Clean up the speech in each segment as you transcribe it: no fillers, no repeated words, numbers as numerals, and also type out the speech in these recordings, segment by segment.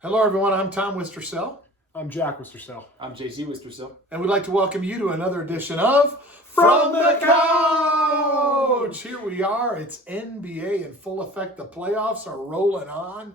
Hello, everyone. I'm Tom Wistersell. I'm Jack Wistersell. I'm JC Wistersell. And we'd like to welcome you to another edition of From the Couch. Here we are. It's NBA in full effect. The playoffs are rolling on.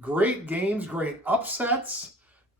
Great games, great upsets,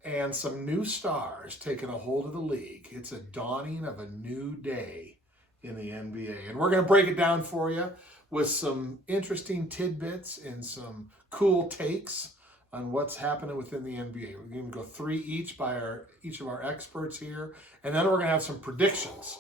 and some new stars taking a hold of the league. It's a dawning of a new day in the NBA. And we're going to break it down for you with some interesting tidbits and some cool takes on what's happening within the NBA. We're going to go three each by each of our experts here, and then we're going to have some predictions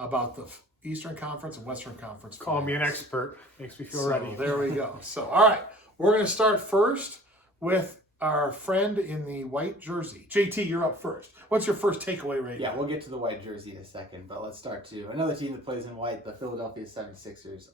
about the Eastern Conference and Western Conference. Call me an expert. Makes me feel ready. There we go. So, all right, we're going to start first with our friend in the white jersey. JT, you're up first. What's your first takeaway right now? Yeah, we'll get to the white jersey in a second, but let's start to another team that plays in white, the Philadelphia 76ers.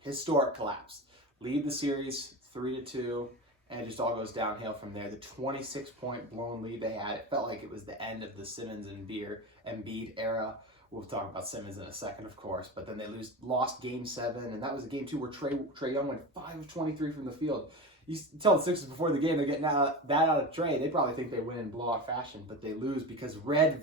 Historic collapse. Lead the series 3-2. And it just all goes downhill from there. The 26-point blown lead they had, it felt like it was the end of the Simmons and Embiid era. We'll talk about Simmons in a second, of course. But then they lost Game 7, and that was a Game 2 where Trae Young went 5 of 23 from the field. You tell the Sixers before the game they're getting that out of Trae. They probably think they win in blowout fashion, but they lose because Red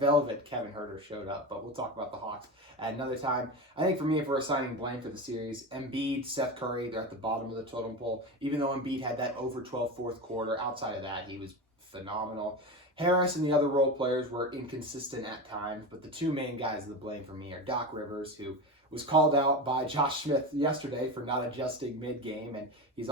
Velvet Kevin Huerter showed up. But we'll talk about the Hawks at another time. I think for me, if we're assigning blame for the series, Embiid, Seth Curry, they're at the bottom of the totem pole. Even though Embiid had that over 12 fourth quarter, outside of that, he was phenomenal. Harris and the other role players were inconsistent at times, but the two main guys of the blame for me are Doc Rivers, who was called out by Josh Smith yesterday for not adjusting mid-game, and he's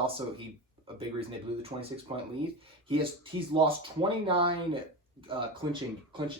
a big reason they blew the 26-point lead. He's lost 29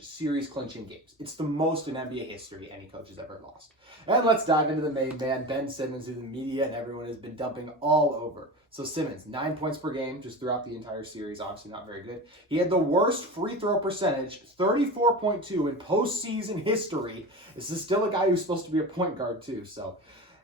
series clinching games. It's the most in NBA history any coach has ever lost. And let's dive into the main man, Ben Simmons, who the media and everyone has been dumping all over. So Simmons, 9 points per game just throughout the entire series, obviously not very good. He had the worst free throw percentage, 34.2 in postseason history. This is still a guy who's supposed to be a point guard too. So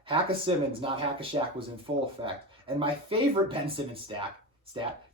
Hack a Simmons, not Hack a Shaq, was in full effect. And my favorite Ben Simmons stat,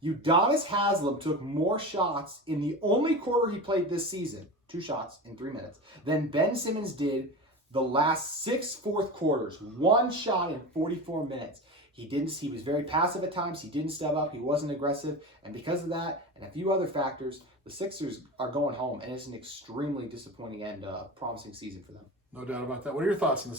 Udonis Haslem took more shots in the only quarter he played this season, 2 shots in 3 minutes, than Ben Simmons did the last 6 fourth quarters, 1 shot in 44 minutes. He was very passive at times. He didn't step up. He wasn't aggressive. And because of that and a few other factors, the Sixers are going home. And it's an extremely disappointing and promising season for them. No doubt about that. What are your thoughts on the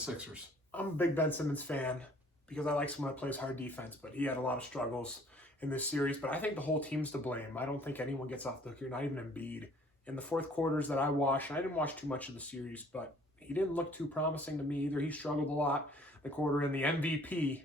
Sixers? I'm a big Ben Simmons fan because I like someone that plays hard defense, but he had a lot of struggles in this series. But I think the whole team's to blame. I don't think anyone gets off the hook here, not even Embiid. In the fourth quarters that I watched, I didn't watch too much of the series, but he didn't look too promising to me either. He struggled a lot the quarter in the MVP.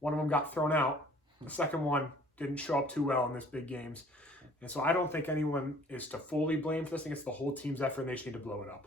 One of them got thrown out. The second one didn't show up too well in this big games. And so I don't think anyone is to fully blame for this. I think it's the whole team's effort, and they just need to blow it up.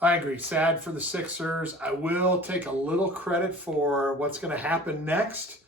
I agree. Sad for the Sixers. I will take a little credit for what's going to happen next,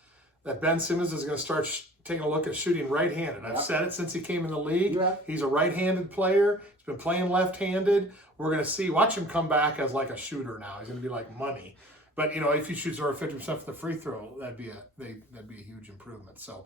that Ben Simmons is going to start taking a look at shooting right-handed. I've said it since he came in the league. Yeah. He's a right-handed player. He's been playing left-handed. We're going to watch him come back as like a shooter now. He's going to be like money. But, if he shoots over 50% for the free throw, that'd be a huge improvement. So,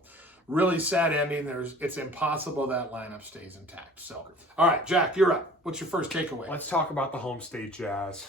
really sad ending. It's impossible that lineup stays intact. So, all right, Jack, you're up. What's your first takeaway? Let's talk about the home state Jazz.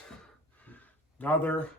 Another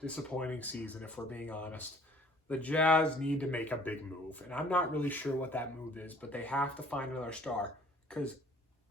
disappointing season, if we're being honest. The Jazz need to make a big move, and I'm not really sure what that move is, but they have to find another star. Because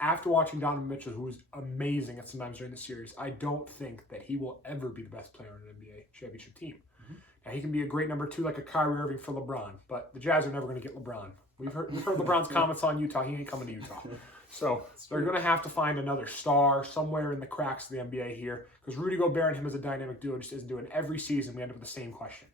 after watching Donovan Mitchell, who was amazing at sometimes during the series, I don't think that he will ever be the best player on an NBA championship team. Mm-hmm. Now, he can be a great number 2 like a Kyrie Irving for LeBron, but the Jazz are never going to get LeBron. We've heard LeBron's comments on Utah. He ain't coming to Utah. So they're going to have to find another star somewhere in the cracks of the NBA here, because Rudy Gobert and him as a dynamic duo just isn't doing. Every season we end up with the same question.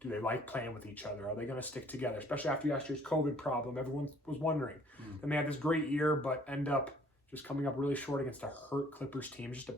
Do they like playing with each other? Are they going to stick together? Especially after last year's COVID problem, everyone was wondering. And they had this great year, but end up just coming up really short against a hurt Clippers team. Just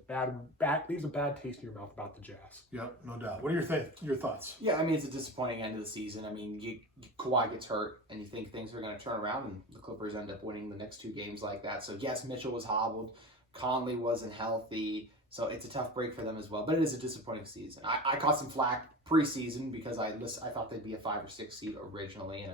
leaves a bad taste in your mouth about the Jazz. Yep, no doubt. What are your thoughts? Yeah, I mean, it's a disappointing end of the season. I mean, Kawhi gets hurt, and you think things are going to turn around, and the Clippers end up winning the next 2 games like that. So, yes, Mitchell was hobbled. Conley wasn't healthy. So it's a tough break for them as well. But it is a disappointing season. I caught some flack preseason because I thought they'd be a 5 or 6 seed originally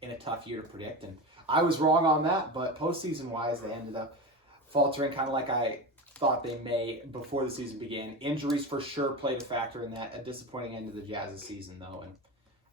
in a tough year to predict. And I was wrong on that. But postseason-wise, they ended up faltering kind of like I thought they may before the season began. Injuries for sure played a factor in that. A disappointing end to the Jazz's season, though. And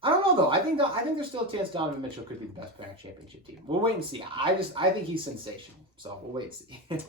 I don't know though. I think there's still a chance Donovan Mitchell could be the best player on a championship team. We'll wait and see. I think he's sensational. So we'll wait and see.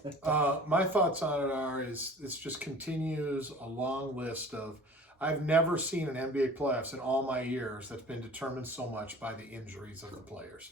My thoughts on it are this just continues a long list of. I've never seen an NBA playoffs in all my years that's been determined so much by the injuries of the players.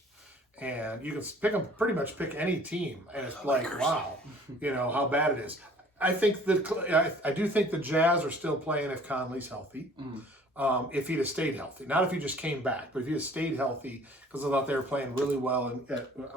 And you can pretty much pick any team, and it's like, wow, how bad it is. I do think the Jazz are still playing if Conley's healthy. If he'd have stayed healthy, not if he just came back, but if he had stayed healthy, because I thought they were playing really well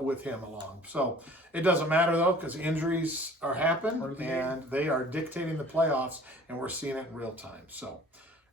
with him along. So it doesn't matter though, because injuries are happening and they are dictating the playoffs, and we're seeing it in real time. So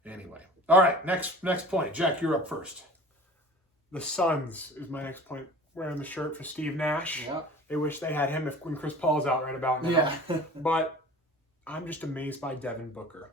anyway, all right, next point, Jack, you're up first. The Suns is my next point. Wearing the shirt for Steve Nash. Yep. They wish they had him when Chris Paul's out right about now. Yeah. But I'm just amazed by Devin Booker.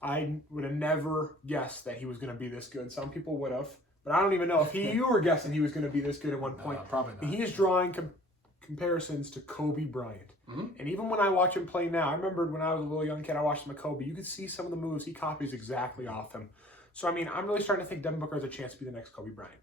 I would have never guessed that he was going to be this good. Some people would have, but I don't even know if you were guessing he was going to be this good at one point. No, probably not. He is drawing comparisons to Kobe Bryant. And even when I watch him play now, I remembered when I was a little young kid, I watched him at Kobe. You could see some of the moves he copies exactly off him. So, I mean, I'm really starting to think Devin Booker has a chance to be the next Kobe Bryant.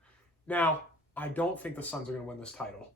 Now, I don't think the Suns are going to win this title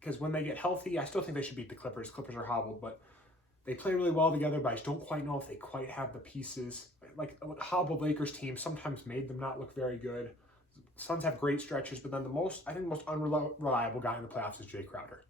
because when they get healthy, I still think they should beat the Clippers. Clippers are hobbled, but they play really well together, but I just don't quite know if they quite have the pieces. Like a hobbled Lakers team sometimes made them not look very good. Suns have great stretches, but then the most unreliable guy in the playoffs is Jay Crowder.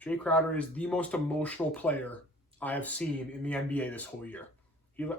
Jay Crowder is the most emotional player I have seen in the NBA this whole year.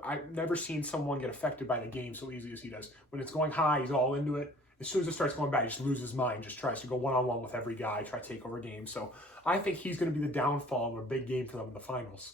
I've never seen someone get affected by the game so easily as he does. When it's going high, he's all into it. As soon as it starts going bad, he just loses his mind, just tries to go one-on-one with every guy, try to take over games. So I think he's going to be the downfall of a big game for them in the finals.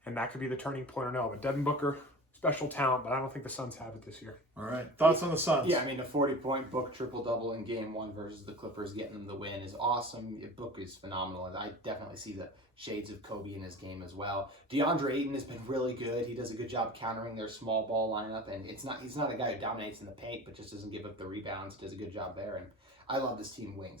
And that could be the turning point or no. But Devin Booker, special talent, but I don't think the Suns have it this year. All right. Thoughts on the Suns? Yeah, I mean, a 40-point Book triple-double in Game 1 versus the Clippers getting them the win is awesome. Book is phenomenal, and I definitely see the shades of Kobe in his game as well. DeAndre Ayton has been really good. He does a good job countering their small ball lineup, and he's not a guy who dominates in the paint, but just doesn't give up the rebounds. He does a good job there, and I love this team wings.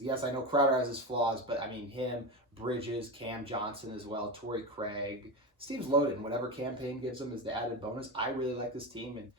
Yes, I know Crowder has his flaws, but I mean, him, Bridges, Cam Johnson as well, Torrey Craig. This team's loaded, and whatever campaign gives them is the added bonus. I really like this team, and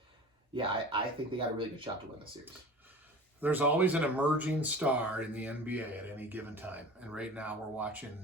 yeah, I think they got a really good shot to win the series. There's always an emerging star in the NBA at any given time. And right now we're watching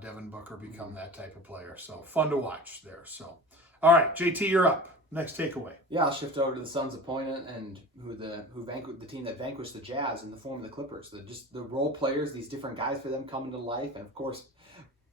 Devin Booker become that type of player. So fun to watch there. So, all right, JT, you're up. Next takeaway. Yeah, I'll shift over to the Suns' opponent and the team that vanquished the Jazz in the form of the Clippers. The role players, these different guys for them coming to life. And of course,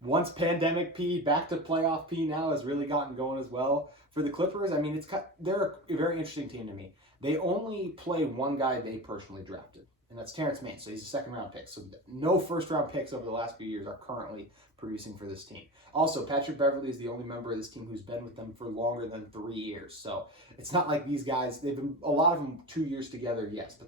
once pandemic P, back to playoff P now has really gotten going as well. For the Clippers, I mean, they're a very interesting team to me. They only play one guy they personally drafted, and that's Terrence Mann. So he's a second-round pick. So no first-round picks over the last few years are currently producing for this team. Also, Patrick Beverley is the only member of this team who's been with them for longer than 3 years. So it's not like these guys, they've been, a lot of them 2 years together, yes, but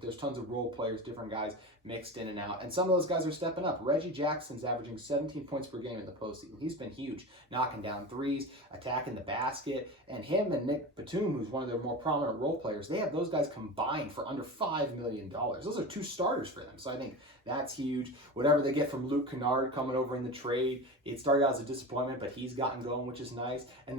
there's tons of role players, different guys mixed in and out. And some of those guys are stepping up. Reggie Jackson's averaging 17 points per game in the postseason. He's been huge, knocking down threes, attacking the basket. And him and Nick Batum, who's one of their more prominent role players, they have those guys combined for under $5 million. Those are 2 starters for them. So I think that's huge. Whatever they get from Luke Kennard coming over in the trade, it started out as a disappointment, but he's gotten going, which is nice. And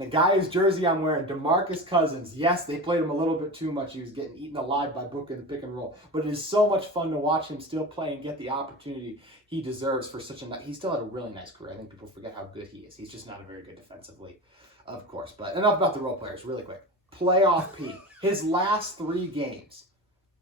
the guy whose jersey I'm wearing, DeMarcus Cousins, yes, they played him a little bit too much. He was getting eaten alive by Book in the pick and roll. But it is so much fun to watch him still play and get the opportunity he deserves for such a... He still had a really nice career. I think people forget how good he is. He's just not a very good defensively, of course. But enough about the role players, really quick. Playoff P. His last 3 games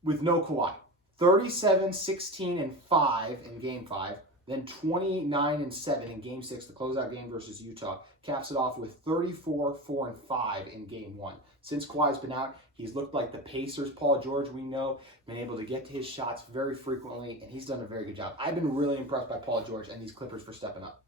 with no Kawhi. 37, 16, and 5 in Game 5. Then 29 and 7 in Game 6, the closeout game versus Utah. Caps it off with 34, 4, and 5 in Game 1. Since Kawhi's been out, he's looked like the Pacers' Paul George, we know, been able to get to his shots very frequently, and he's done a very good job. I've been really impressed by Paul George and these Clippers for stepping up.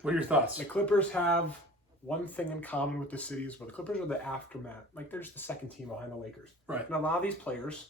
What are your thoughts? The Clippers have one thing in common with the cities, but the Clippers are the aftermath. Like, they're just the second team behind the Lakers. Right. And a lot of these players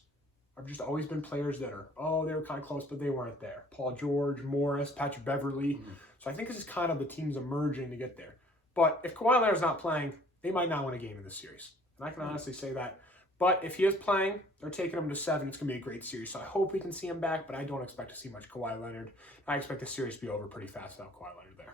have just always been players that are, they were kind of close, but they weren't there. Paul George, Morris, Patrick Beverley. Mm-hmm. So I think this is kind of the teams emerging to get there. But if Kawhi Leonard's not playing, they might not win a game in this series. And I can honestly say that. But if he is playing, they're taking him to 7. It's going to be a great series. So I hope we can see him back, but I don't expect to see much Kawhi Leonard. I expect the series to be over pretty fast without Kawhi Leonard there.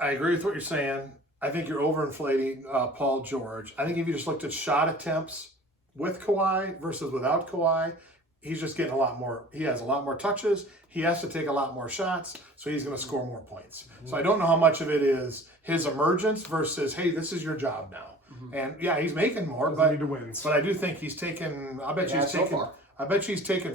I agree with what you're saying. I think you're overinflating Paul George. I think if you just looked at shot attempts, with Kawhi versus without Kawhi, he's just getting a lot more. He has a lot more touches. He has to take a lot more shots, so he's going to score more points. So I don't know how much of it is his emergence versus, hey, this is your job now. And yeah, he's making more, but need to win. But I do think he's taken. I bet he's taken. I bet she's taken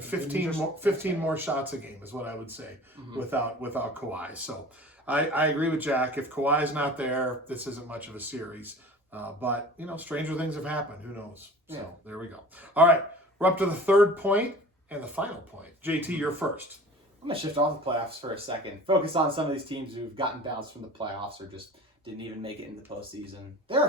15 more shots a game is what I would say without Kawhi. So I agree with Jack. If Kawhi's not there, this isn't much of a series. But stranger things have happened. Who knows? So there we go. All right, we're up to the third point and the final point. JT, you're first. I'm going to shift off the playoffs for a second. Focus on some of these teams who've gotten bounced from the playoffs or just didn't even make it in the postseason. There are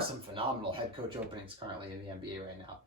some phenomenal head coach openings currently in the NBA right now.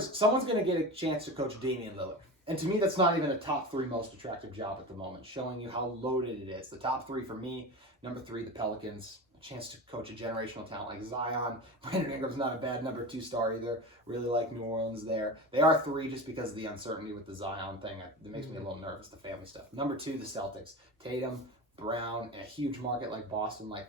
Someone's going to get a chance to coach Damian Lillard. And to me, that's not even a top 3 most attractive job at the moment, showing you how loaded it is. The top 3 for me, number 3, the Pelicans. A chance to coach a generational talent like Zion. Brandon Ingram's not a bad number 2 star either. Really like New Orleans there. They are 3 just because of the uncertainty with the Zion thing. It makes me a little nervous, the family stuff. Number 2, the Celtics. Tatum, Brown, in a huge market like Boston like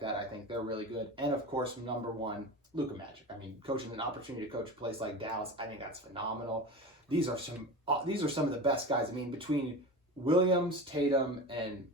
that, I think they're really good. And of course, number 1, Luka Magic. I mean, coaching an opportunity to coach a place like Dallas, I think that's phenomenal. These are some of the best guys. I mean, between Williams, Tatum, and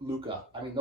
Luka, I mean,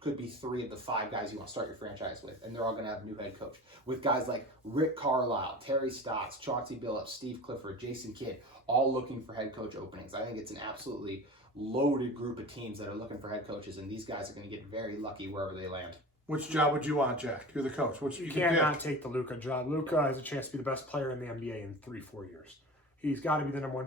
could be 3 of the 5 guys you want to start your franchise with, and they're all going to have a new head coach. With guys like Rick Carlisle, Terry Stotts, Chauncey Billups, Steve Clifford, Jason Kidd, all looking for head coach openings. I think it's an absolutely loaded group of teams that are looking for head coaches, and these guys are going to get very lucky wherever they land. Which job would you want, Jack? You're the coach. You cannot take the Luka job. Luka has a chance to be the best player in the NBA in 3-4 years. He's got to be the number 1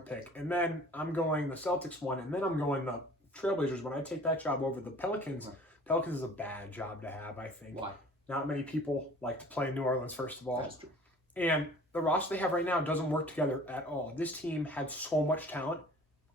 pick. And then I'm going the Celtics one, and then I'm going the Trailblazers one. I take that job over the Pelicans. Pelicans is a bad job to have, I think. Why? Not many people like to play in New Orleans, first of all. That's true. And the roster they have right now doesn't work together at all. This team had so much talent,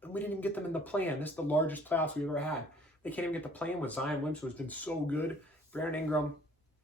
and we didn't even get them in the play-in. This is the largest playoffs we've ever had. They can't even get the play-in with Zion Williams, who has been so good. Brandon Ingram,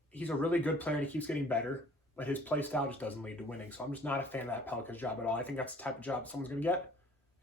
he's a really good player, and he keeps getting better, but his play style just doesn't lead to winning. So I'm just not a fan of that Pelicans job at all. I think that's the type of job someone's going to get,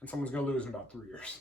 and someone's going to lose in about 3 years.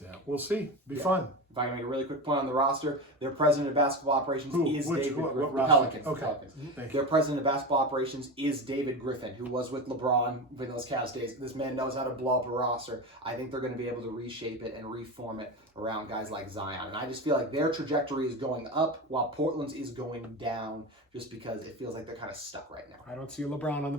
Yeah, we'll see. Be fun. If I can make a really quick point on the roster, their president of basketball operations is David Griffin. The Pelicans. Okay. Pelicans. Their president of basketball operations is David Griffin, who was with LeBron in those Cavs days. This man knows how to blow up a roster. I think they're going to be able to reshape it and reform it around guys like Zion. And I just feel like their trajectory is going up while Portland's is going down just because it feels like they're kind of stuck right now. I don't see LeBron on the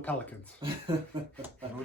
Pelicans. No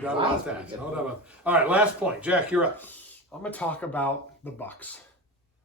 doubt about that. No doubt about that. All right, last point. Jack, you're up. I'm going to talk about the Bucks.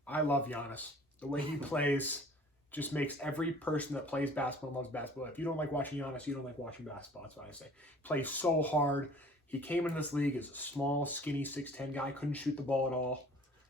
I love Giannis. The way he plays just makes every person that plays basketball loves basketball. If you don't like watching Giannis, you don't like watching basketball. That's what I say. Plays so hard. He came into this league as a small, skinny, 6'10" guy, couldn't shoot the ball at all.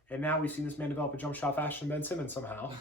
And now we've seen this man develop a jump shot faster than Ben Simmons somehow.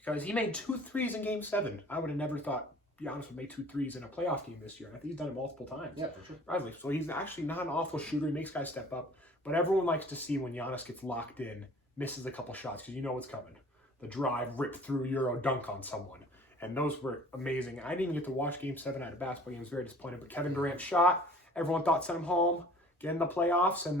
Because he made 2 threes in Game 7. I would have never thought Giannis would make 2 threes in a playoff game this year. I think he's done it multiple times. Yeah, for sure. So he's actually not an awful shooter. He makes guys step up. But everyone likes to see when Giannis gets locked in, misses a couple shots, because you know what's coming. The drive, rip through, Euro dunk on someone. And those were amazing. I didn't even get to watch Game 7 at a basketball game. I was very disappointed. But Kevin Durant shot. Everyone thought sent him home, get in the playoffs, and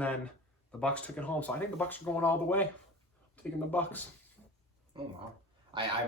then the Bucks took it home. So I think the Bucks are going all the way. I'm taking the Bucks. Oh, wow. I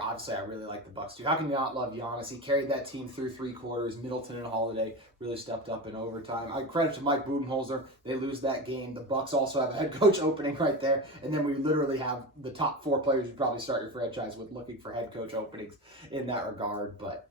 obviously I really like the Bucks too. How can you not love Giannis? He carried that team through 3 quarters. Middleton and Holiday really stepped up in overtime. I credit to Mike Budenholzer. They lose that game. The Bucks also have a head coach opening right there, and then we literally have the top 4 players you probably start your franchise with looking for head coach openings in that regard. But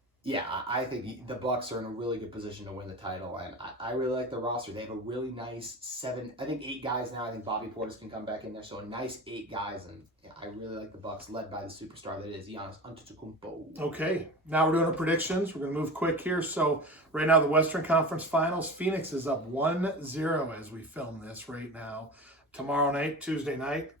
yeah, I think the Bucks are in a really good position to win the title, and I really like the roster. They have a really nice 8 guys now. I think Bobby Portis can come back in there, so a nice 8 guys, and yeah, I really like the Bucks, led by the superstar that is Giannis Antetokounmpo. Okay, now we're doing our predictions. We're going to move quick here. So right now, the Western Conference Finals, Phoenix is up 1-0 as we film this right now. Tomorrow night, Tuesday night,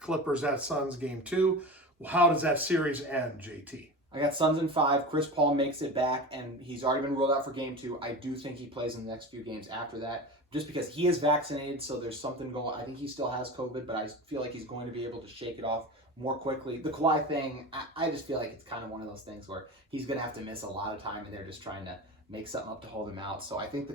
Clippers at Suns, Game 2. How does that series end, JT? I got Suns in 5. Chris Paul makes it back, and he's already been ruled out for Game 2. I do think he plays in the next few games after that, just because he is vaccinated, so there's something going. I think he still has COVID, but I feel like he's going to be able to shake it off more quickly. The Kawhi thing, I just feel like it's kind of one of those things where he's going to have to miss a lot of time, and they're just trying to make something up to hold him out. So I think the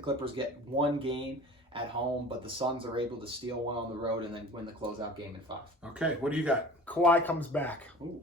Clippers get 1 game at home, but the Suns are able to steal 1 on the road and then win the closeout game in 5. Okay, what do you got? Kawhi comes back. Ooh.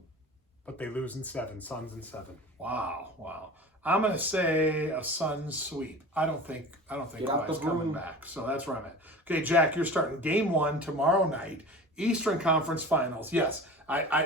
But they lose in 7. Suns in 7. Wow. I'm going to say a Suns sweep. I don't think Get out the Kawhi's coming broom. back. So that's where I'm at. Okay, Jack, you're starting game 1 tomorrow night. Eastern Conference Finals. Yes,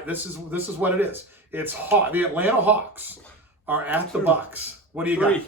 this is what it is. It's hot. The Atlanta Hawks are at the Bucks. What do you got?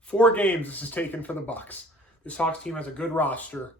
4 games this is taken for the Bucks. This Hawks team has a good roster,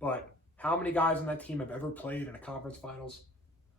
but how many guys on that team have ever played in a conference finals?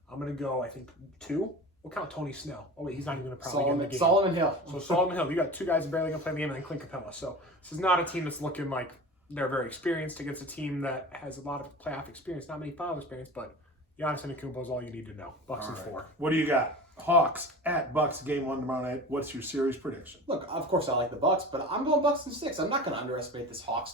I'm going to go, I think, 2. We'll count Tony Snell. Oh, wait, he's not even going to probably get in the game. Solomon Hill. So Solomon Hill, you got 2 guys that barely going to play the game, and then Clint Capella. So this is not a team that's looking like they're very experienced against a team that has a lot of playoff experience, not many final experience, but Giannis Antetokounmpo is all you need to know. Bucks in 4. What do you got? Hawks at Bucks, game 1 tomorrow night. What's your series prediction? Look, of course I like the Bucks, but I'm going Bucks in 6. I'm not going to underestimate this Hawks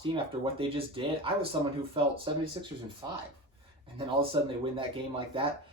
team after what they just did. I was someone who felt 76ers in 5. And then all of a sudden they win that game like that.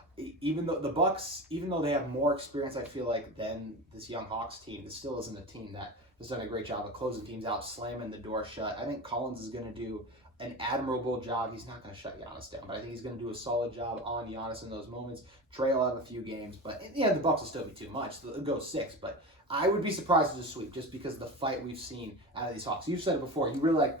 Even though the Bucks, even though they have more experience, I feel like, than this young Hawks team, this still isn't a team that has done a great job of closing teams out, slamming the door shut. I think Collins is going to do an admirable job. He's not going to shut Giannis down, but I think he's going to do a solid job on Giannis in those moments. Trey will have a few games, but in the end, the Bucks will still be too much. They'll go 6, but I would be surprised to sweep just because of the fight we've seen out of these Hawks. You've said it before. You really like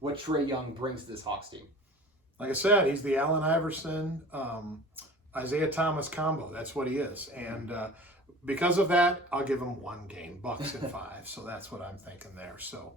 what Trey Young brings to this Hawks team. Like I said, he's the Allen Iverson, Isaiah Thomas combo. That's what he is. And because of that, I'll give him 1 game, Bucks in 5. So that's what I'm thinking there. So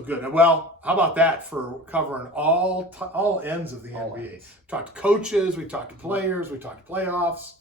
good. Well, how about that for covering all ends of the NBA? We talked to coaches, we talked to players, we talked to playoffs.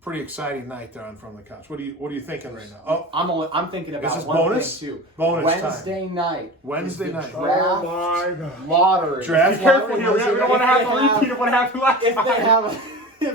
Pretty exciting night there on From the Couch. What are you thinking right now? Oh, I'm thinking about is this one bonus? thing too. Bonus Wednesday time. night. Wednesday night. Draft Oh my God. lottery. Draft Be careful here. We lottery. don't want to have a repeat of what happened last If time.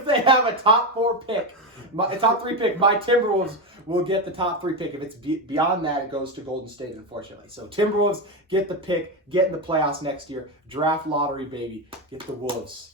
they have a top 4 pick, a top 3 pick, my Timberwolves will get the top 3 pick. If it's beyond that, it goes to Golden State, unfortunately. So Timberwolves get the pick, get in the playoffs next year. Draft lottery, baby. Get the Wolves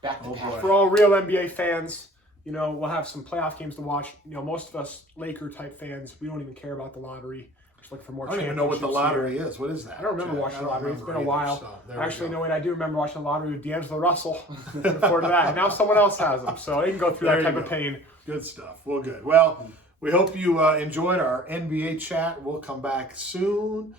back to back. For all real NBA fans, we'll have some playoff games to watch. Most of us Laker-type fans, we don't even care about the lottery. Just looking for more I don't even know what the championships lottery here. is. What is that? I don't remember Jack? watching the lottery. It's been a either, while. so there we Actually, go. no, wait, I do remember watching the lottery with D'Angelo Russell. Looking forward to that. And now someone else has them, so they can go through that type of pain. Good stuff. Well, good. Well, we hope you enjoyed our NBA chat. We'll come back soon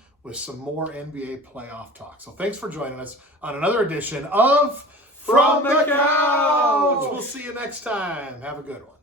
with some more NBA playoff talk. So thanks for joining us on another edition of From the Couch. We'll see you next time. Have a good one.